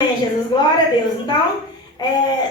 Jesus, glória a Deus. Então,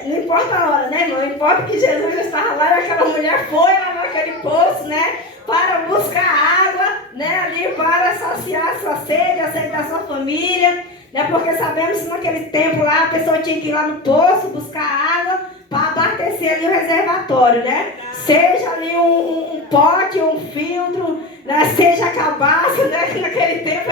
não importa a hora, né, irmão? Não importa que Jesus já estava lá e aquela mulher foi lá naquele poço, né, para buscar água, né, ali para saciar a sua sede, a sede da sua família, né, porque sabemos que naquele tempo lá a pessoa tinha que ir lá no poço buscar água para abastecer ali o reservatório, né? Seja ali um pote, um filtro, né? Seja cabaça, né? Que naquele tempo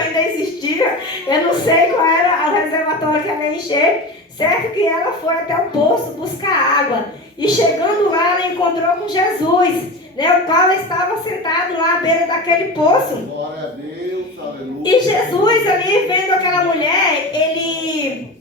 ainda existia. Eu não sei qual era o reservatório que ela ia encher. Certo que ela foi até o poço buscar água. E chegando lá, ela encontrou com Jesus, né? O qual estava sentado lá à beira daquele poço. Glória a Deus, aleluia. E Jesus ali, vendo aquela mulher, ele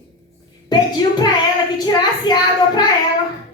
pediu para ela que tirasse água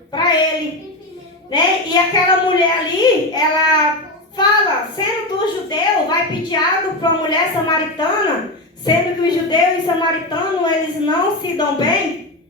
para ele, né? E aquela mulher ali, ela fala, sendo tu judeu, vai pedir água para uma mulher samaritana, sendo que os judeus e samaritanos, eles não se dão bem.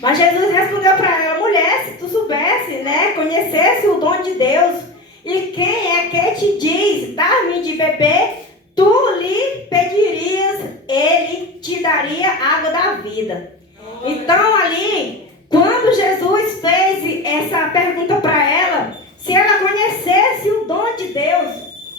Mas Jesus respondeu para ela, mulher, se tu soubesse, né, conhecesse o dom de Deus, e quem é que te diz, dar-me de beber, tu lhe pedirias, ele te daria água da vida. Então ali, quando Jesus fez essa pergunta para ela, se ela conhecesse o dom de Deus,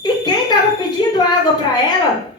e quem estava pedindo água para ela,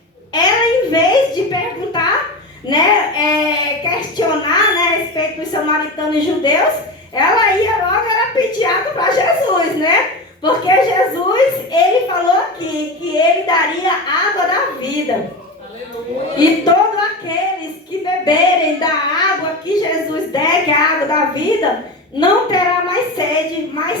em vez de perguntar, né, questionar, né, a respeito dos samaritanos e judeus, ela ia logo pedir água para Jesus, né? Porque Jesus, ele falou aqui que ele daria água da vida. Aleluia. E todos aqueles que beberem da água que Jesus der, que é a água da vida, não terá mais sede, mas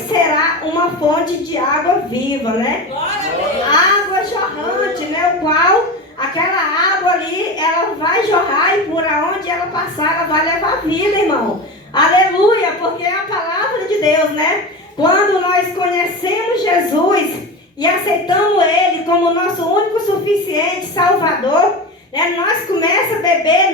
será uma fonte de água viva, né? Água jorrante, né? O qual aquela água ali, ela vai jorrar e por onde ela passar, ela vai levar vida, irmão. Aleluia, porque é a palavra de Deus, né? Quando nós conhecemos Jesus e aceitamos Ele como nosso único suficiente Salvador, né, nós começamos a beber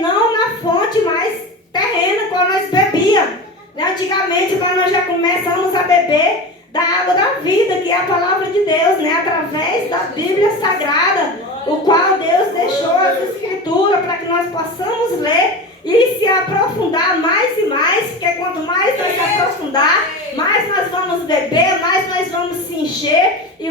não na fonte mais terrena qual nós bebíamos. Né? Antigamente nós já começamos a beber da água da vida, que é a palavra de Deus, né, através da Bíblia Sagrada, o qual Deus deixou as Escrituras para que nós possamos ler e se aprofundar mais e mais, porque quanto mais nós se aprofundar, mais nós vamos beber, mais nós vamos se encher e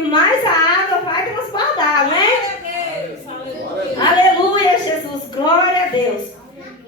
mais a água vai transbordar, né? Aleluia, Jesus, glória a Deus.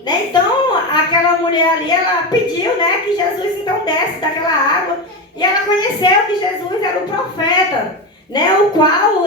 Né? Então, aquela mulher ali, ela pediu, né, que Jesus então desse daquela água, e ela conheceu que Jesus era o profeta, né, o qual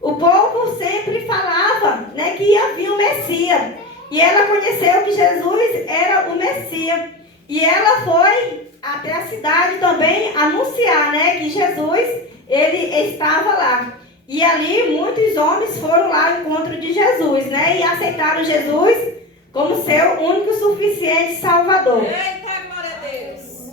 o povo sempre falava, né, que ia vir o Messias. E ela conheceu que Jesus era o Messias. E ela foi até a cidade também anunciar, né, que Jesus, ele estava lá. E ali muitos homens foram lá ao encontro de Jesus, né, e aceitaram Jesus como seu único suficiente Salvador. Eita, glória a Deus.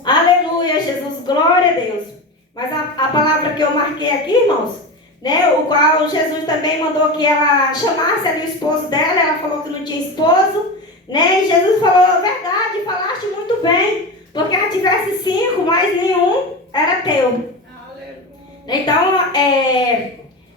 Aleluia, Jesus, glória a Deus. Mas a palavra que eu marquei aqui, irmãos, né, o qual Jesus também mandou que ela chamasse ali o esposo dela, ela falou que não tinha esposo, né, e Jesus falou, verdade, falaste muito bem, porque ela tivesse 5, mas nenhum era teu. Aleluia. Então,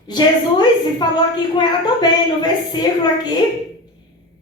Jesus falou aqui com ela também, no versículo aqui,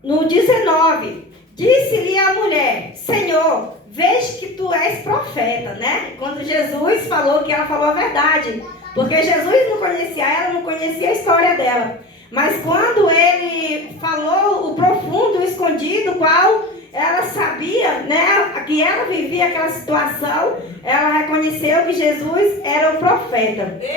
no 19, disse-lhe a mulher, Senhor, vejo que tu és profeta, né, quando Jesus falou que ela falou a verdade. Porque Jesus não conhecia ela, não conhecia a história dela. Mas quando ele falou o profundo, o escondido, qual ela sabia, né, que ela vivia aquela situação, ela reconheceu que Jesus era o profeta.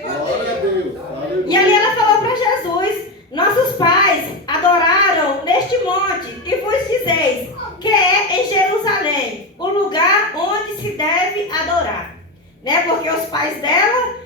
Glória a Deus. E ali ela falou para Jesus, nossos pais adoraram neste monte, e vos dizeis que é em Jerusalém, o lugar onde se deve adorar. Né, porque os pais dela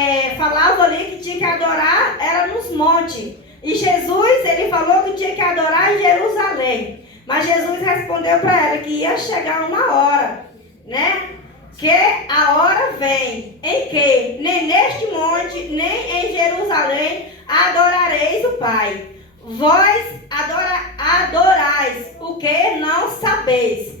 falavam ali que tinha que adorar era nos montes. E Jesus, ele falou que tinha que adorar em Jerusalém. Mas Jesus respondeu para ela que ia chegar uma hora, né? Que a hora vem em que nem neste monte, nem em Jerusalém adorareis o Pai. Vós adorais o que não sabeis.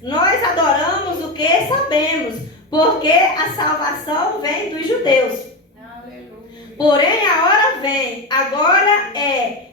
Nós adoramos o que sabemos, porque a salvação vem dos judeus. Aleluia. Porém a hora vem, agora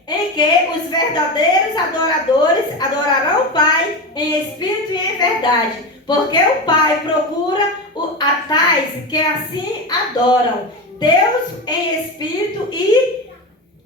em que os verdadeiros adoradores adorarão o Pai em espírito e em verdade, porque o Pai procura a tais que assim adoram Deus em espírito, e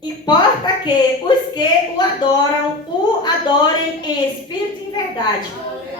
importa que os que o adoram, o adorem em espírito e em verdade.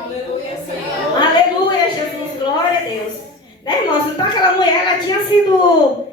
Aleluia, Senhor. Aleluia, Jesus, glória a Deus. Né, irmãos? Então aquela mulher, ela tinha sido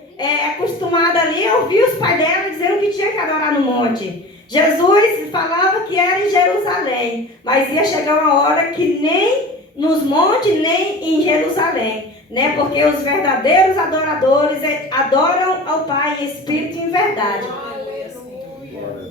acostumada ali a ouvir os pais dela dizendo que tinha que adorar no monte. Jesus falava que era em Jerusalém, mas ia chegar uma hora que nem nos montes, nem em Jerusalém, né? Porque os verdadeiros adoradores adoram ao Pai em espírito e em verdade.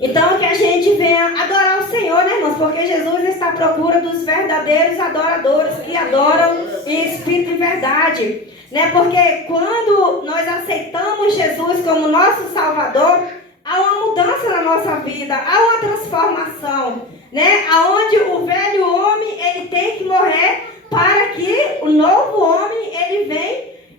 Então que a gente venha adorar o Senhor, né, irmãos? Porque Jesus está à procura dos verdadeiros adoradores que adoram em espírito e verdade, né? Porque quando nós aceitamos Jesus como nosso Salvador, há uma mudança na nossa vida, há uma transformação, né? Aonde o velho homem ele tem que morrer para que o novo homem ele vem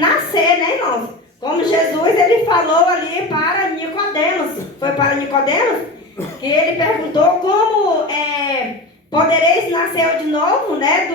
nascer, né, irmãos? Como Jesus ele falou ali para Nicodemos, foi para Nicodemos que ele perguntou como podereis nascer de novo, né?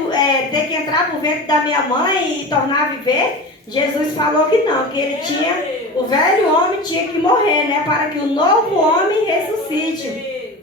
Ter que entrar por ventre da minha mãe e tornar a viver. Jesus falou que não, que ele tinha, o velho homem tinha que morrer, né? Para que o novo homem ressuscite.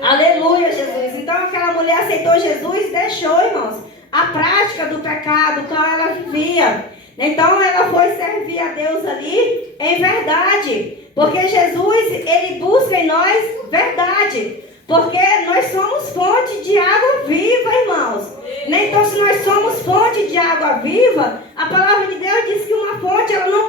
Aleluia, Jesus. Então aquela mulher aceitou Jesus e deixou, irmãos, a prática do pecado qual ela vivia. Então ela foi servir a Deus ali em verdade. Porque Jesus, ele busca em nós verdade. Porque nós somos fonte de água viva, irmãos. Então se nós somos fonte de água viva, a palavra de Deus diz que uma fonte ela não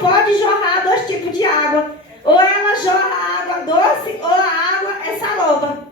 pode jorrar dois tipos de água. Ou ela jorra água doce, ou a água é saloba.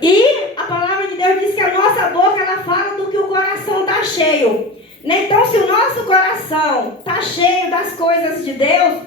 E a palavra de Deus diz que a nossa boca ela fala do que o coração está cheio. Então se o nosso coração está cheio das coisas de Deus,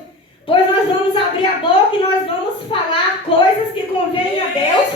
pois nós vamos abrir a boca e nós vamos falar coisas que convêm a Deus.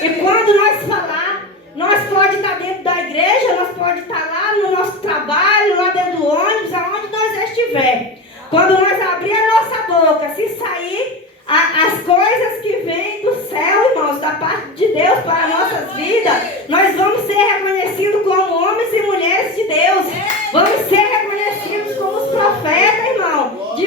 E quando nós falar, nós pode estar dentro da igreja, nós pode estar lá no nosso trabalho, lá dentro do ônibus, aonde nós estiver. Quando nós abrir a nossa boca, se sair as coisas que vêm do céu, irmãos, da parte de Deus para nossas vidas, nós vamos ser reconhecidos como homens e mulheres de Deus. Vamos ser reconhecidos como os profetas, irmão, de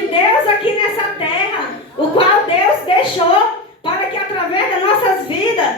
Deus aqui nessa terra, o qual Deus deixou para que através das nossas vidas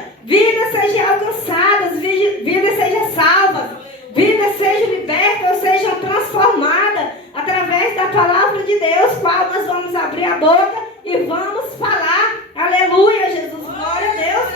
sejam alcançadas, vidas sejam salvas, vidas sejam libertas ou sejam transformadas através da palavra de Deus, qual nós vamos abrir a boca e vamos falar. Aleluia, Jesus, glória a Deus.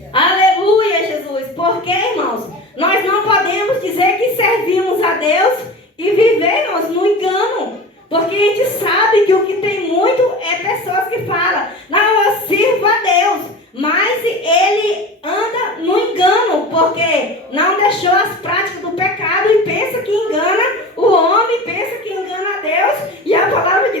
Aleluia, Jesus. Porque, irmãos, nós não podemos dizer que servimos a Deus e vivemos no engano. Porque a gente sabe que o que tem muito é pessoas que falam, não, eu sirvo a Deus, mas ele anda no engano, porque não deixou as práticas do pecado e pensa que engana o homem, pensa que engana a Deus, e a palavra de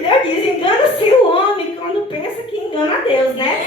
Deus diz, engana-se o homem quando pensa que engana a Deus, né?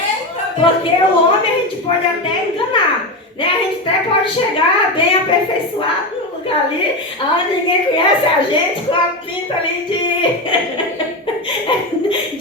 Porque o homem a gente pode até enganar, né? A gente até pode chegar bem aperfeiçoado no lugar ali, onde ninguém conhece a gente, com a pinta ali de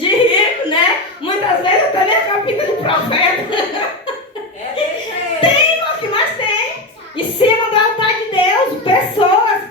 rico, né? Muitas vezes até nem com a pinta de profeta. Tem, mas tem. Em cima do altar de Deus, pessoas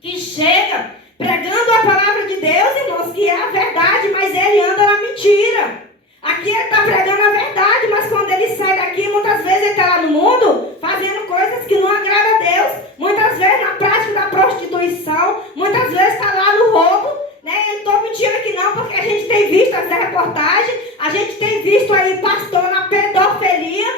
que chegam pregando a palavra de Deus, irmãos, que é a verdade, mas ele anda na mentira. Aqui ele está pregando a verdade, mas quando ele sai daqui, muitas vezes ele está lá no mundo fazendo coisas que não agradam a Deus. Muitas vezes na prática da prostituição, muitas vezes está lá no roubo, né? Eu não estou mentindo aqui não, porque a gente tem visto essa reportagem, a gente tem visto aí pastor na pedofilia,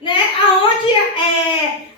né? Aonde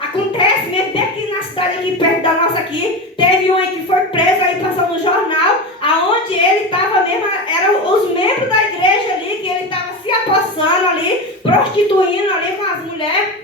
acontece, mesmo bem aqui na cidade, aqui perto da nossa aqui, teve um aí que foi preso aí, passou no jornal, aonde ele estava mesmo, eram os membros da igreja ali, que ele estava se apossando ali, prostituindo ali com as mulheres,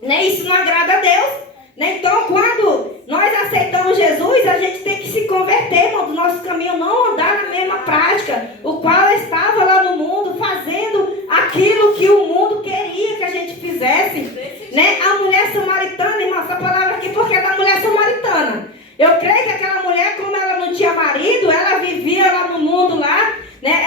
né? Isso não agrada a Deus, né? Então quando nós aceitamos Jesus, a gente tem que se converter, irmão, do nosso caminho, não andar na mesma prática, o qual estava lá no mundo, fazendo aquilo que o mundo queria que a gente fizesse, né? A mulher samaritana, irmão, essa palavra aqui, porque é da mulher samaritana. Eu creio que aquela mulher, como ela não tinha marido, ela vivia lá no mundo lá, né?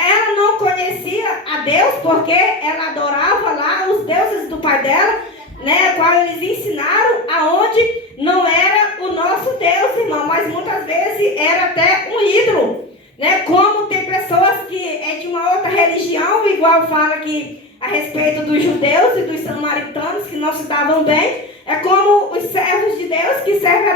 Ela não conhecia a Deus, porque ela adorava lá os deuses do pai dela, né, qual eles ensinaram aonde não era o nosso Deus, irmão, mas muitas vezes era até um ídolo, né? Como tem pessoas que é de uma outra religião, igual fala aqui a respeito dos judeus e dos samaritanos que não se davam bem, é como os servos de Deus que servem a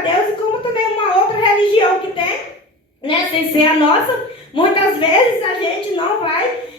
Deus e como também uma outra religião que tem, né, sem ser a nossa. Muitas vezes a gente não vai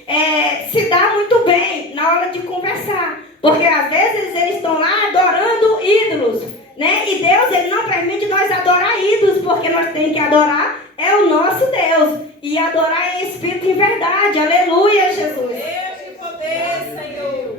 se dar muito bem na hora de conversar, porque às vezes eles estão lá adorando ídolos, né? E Deus, ele não permite nós adorar ídolos, porque nós temos que adorar é o nosso Deus e adorar em espírito e em verdade. Aleluia, Jesus. Deus de poder, Senhor.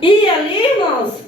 E ali, irmãos,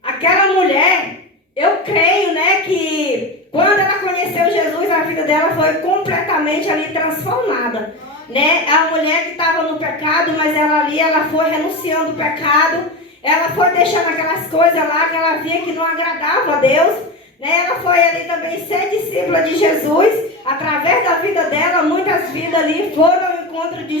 aquela mulher, eu creio, né, que quando ela conheceu Jesus, a vida dela foi completamente ali transformada, né? A mulher que estava no pecado, mas ela foi renunciando o pecado, ela foi deixando aquelas coisas lá que ela via que não agradava a Deus, né? Ela foi ali também ser discípula de Jesus. Através da vida dela, muitas vidas ali foram ao encontro de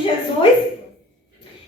Jesus.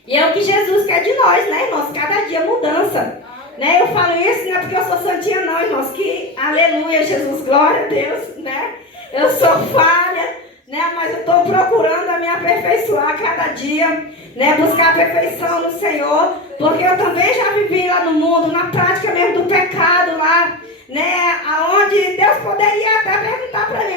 E é o que Jesus quer de nós, né, irmãos? Cada dia mudança. Né? Eu falo isso não é porque eu sou santinha não, irmãos, que aleluia, Jesus, glória a Deus, né? Eu sou falha, né? Mas eu estou procurando me aperfeiçoar cada dia, né? Buscar a perfeição no Senhor, porque eu também já vivi lá no mundo, na prática mesmo do pecado lá, né? Aonde Deus poderia até perguntar para mim,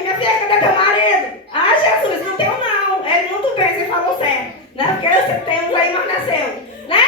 minha filha, cadê teu marido? Ah, Jesus, não tenho não, ele muito bem, você falou certo, né? Porque você tem um aí, mas nasceu, né?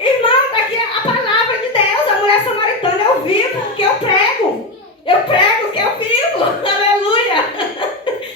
Irmão, daqui a palavra de Deus, a mulher samaritana, eu vivo o que eu prego. Eu prego o que eu vivo. Aleluia.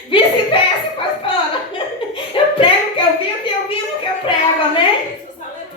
Vice-versa, pastora. Eu prego o que eu vivo e eu vivo o que eu prego. Amém?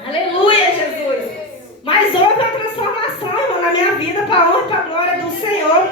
Aleluia, Jesus. Mas houve uma transformação, irmão, na minha vida para a honra e para a glória do Senhor.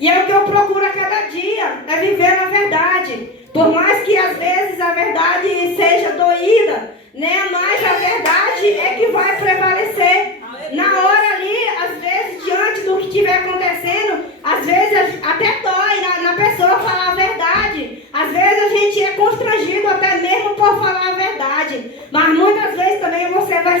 E é o que eu procuro a cada dia, é viver na verdade. Por mais que às vezes a verdade seja doída, né? Mas a verdade é que vai prevalecer. Na hora ali, às vezes, diante do que estiver acontecendo, às vezes até dói na pessoa falar a verdade. Às vezes a gente é constrangido até mesmo por falar a verdade. Mas muitas vezes também você vai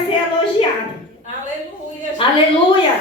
ser elogiado. Aleluia. Aleluia.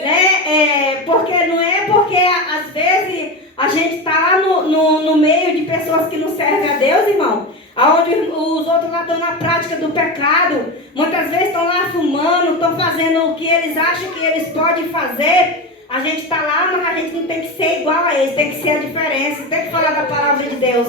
Né? Porque não é porque às vezes a gente está lá no meio de pessoas que não servem a Deus, irmão. Onde os outros lá estão na prática do pecado, muitas vezes estão lá fumando, estão fazendo o que eles acham que eles podem fazer. A gente está lá, mas a gente não tem que ser igual a eles, tem que ser a diferença, tem que falar da palavra de Deus.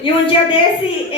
E um dia desse,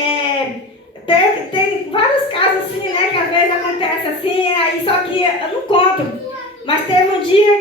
tem vários casos assim, né, que às vezes acontece assim, aí só que eu não conto. Mas teve um dia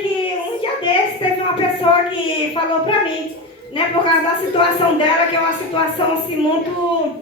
desse, teve uma pessoa que falou pra mim, né, por causa da situação dela, que é uma situação assim muito...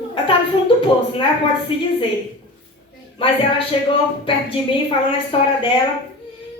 Eu estava no fundo do poço, né? Pode-se dizer. Mas ela chegou perto de mim falando a história dela.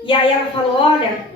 E aí ela falou, olha,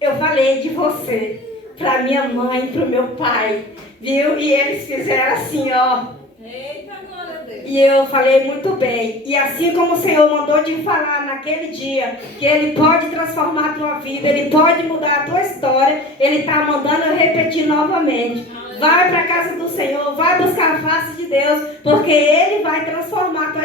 eu falei de você para minha mãe, para o meu pai, viu? E eles fizeram assim, ó. Eita, glória a Deus. E eu falei muito bem. E assim como o Senhor mandou te falar naquele dia, que Ele pode transformar a tua vida, Ele pode mudar a tua história, Ele está mandando eu repetir novamente. Vai para a casa do Senhor, vai buscar a face de Deus, porque Ele vai transformar a tua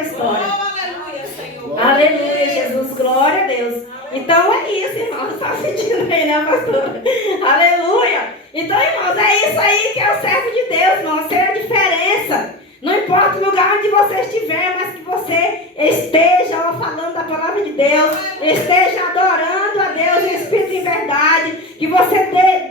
história. Aleluia, Senhor. Aleluia, Jesus, glória a Deus. Então é isso, irmãos, está sentindo bem, né, pastora? Aleluia. Então, irmãos, é isso aí que é o servo de Deus, irmãos, ser a diferença. Não importa o lugar onde você estiver, mas que você esteja falando da palavra de Deus, esteja adorando a Deus em espírito e em verdade, que você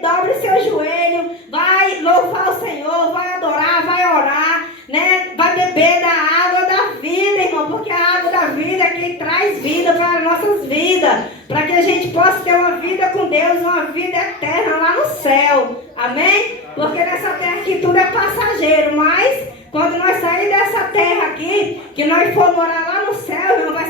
dobre seu joelho, vai louvar o Senhor, vai adorar, vai orar, né? Vai beber da água da vida, irmão, porque a água da vida é quem traz vida para as nossas vidas, para que a gente possa ter uma vida com Deus, uma vida eterna lá no céu, amém? Porque nessa terra aqui tudo é passageiro, mas... quando nós sairmos dessa terra aqui, que nós for morar lá no céu, irmão, vai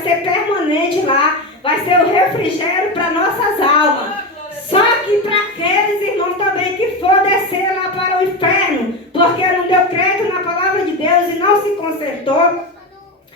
ser permanente lá. Vai ser o refrigério para nossas almas. Só que para aqueles irmãos também que for descer lá para o inferno, porque não deu crédito na palavra de Deus e não se consertou.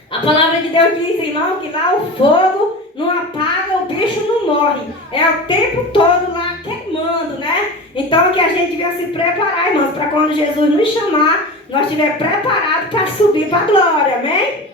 A palavra de Deus diz, irmão, que lá o fogo não apaga, o bicho não morre. É o tempo todo lá queimando, né? Então que a gente devia se preparar, irmãos, para quando Jesus nos chamar, nós estivermos preparados para subir para a glória, amém?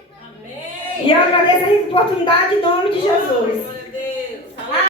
E eu agradeço a oportunidade em nome de